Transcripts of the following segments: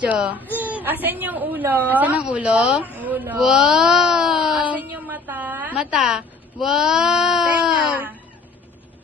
video. Asan yung ulo? Asan ang ulo? Ulo. Wow! Asan yung mata? Mata. Wow! Tenga.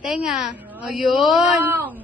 Tenga. O, yun. Ilong.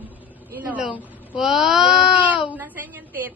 Ilong. Yung Wow! tip. Nasaan yung tip?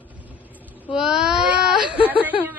Wow! Asan yung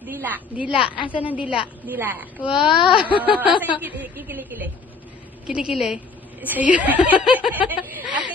dila? Dila. Asan ang dila? Dila. Wow! Asan yung kikili-kili? Kilikili. Asan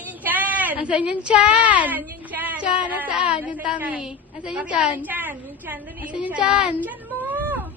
yung chan? Asan yung chan? Yung chan. Chan, nasaan? Yung tummy. Asan yung chan? Yung chan. Dali, Asan yung chan? Chan mo.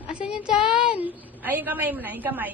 Asan yung chan? Ay, yung kamay mo na. Yung kamay.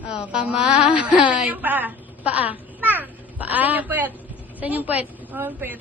Oh, Asan kamay. yung paa? Paa. Asan Paa. yung puwet? Saan yung puwet? Oh, puwet.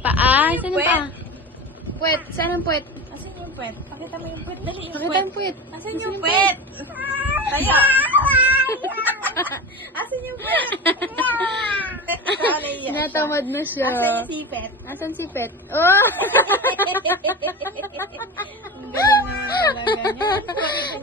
Paa. Yung Saan yung puwet? paa? Puwet. Saan ang puwet? Asan yung puwet? Pakita mo yung puwet. Dali, yung Pakita puwet. ang puwet. Asan yung puwet? Tayo. Asan yung puwet? Natamad na siya. Asan yung sipet? Asan si Pet? Oh! Ang galing na yun talaga niya.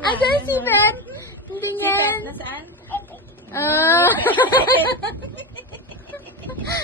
Asan si Pet? Hindi Sipet, yan. nasaan? Ah.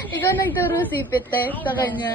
Ikaw nagturo si Pet eh, sa kanya.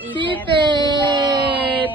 Si Pet.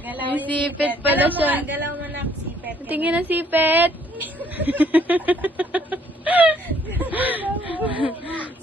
Galaw May yung sipet pala Galaw mo siya. nga, galaw mo na sipet. Tingin na si Pet.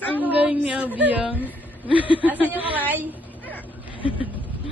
Ang galing ni Abiang. Asan yung kamay?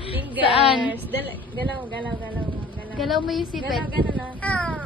Fingers. Saan? Galaw. Galaw. Galaw mo yung si Pet. Galaw na.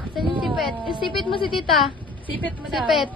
Saan yung si Pet? Sipit mo si tita. Sipit mo Si daw. Pet.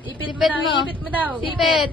Ipit Sipet mo mo. daw. Ipit mo daw. Si Pet.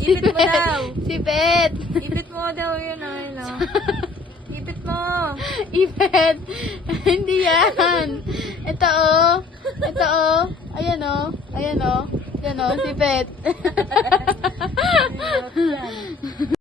Ipit mo daw. Si Pet. Ipit mo daw. Yun o. Ipit mo. Ipet. Hindi yan. Ito oh. Ito oh. Ayan oh. Ayan oh. Yan oh. Si Pet.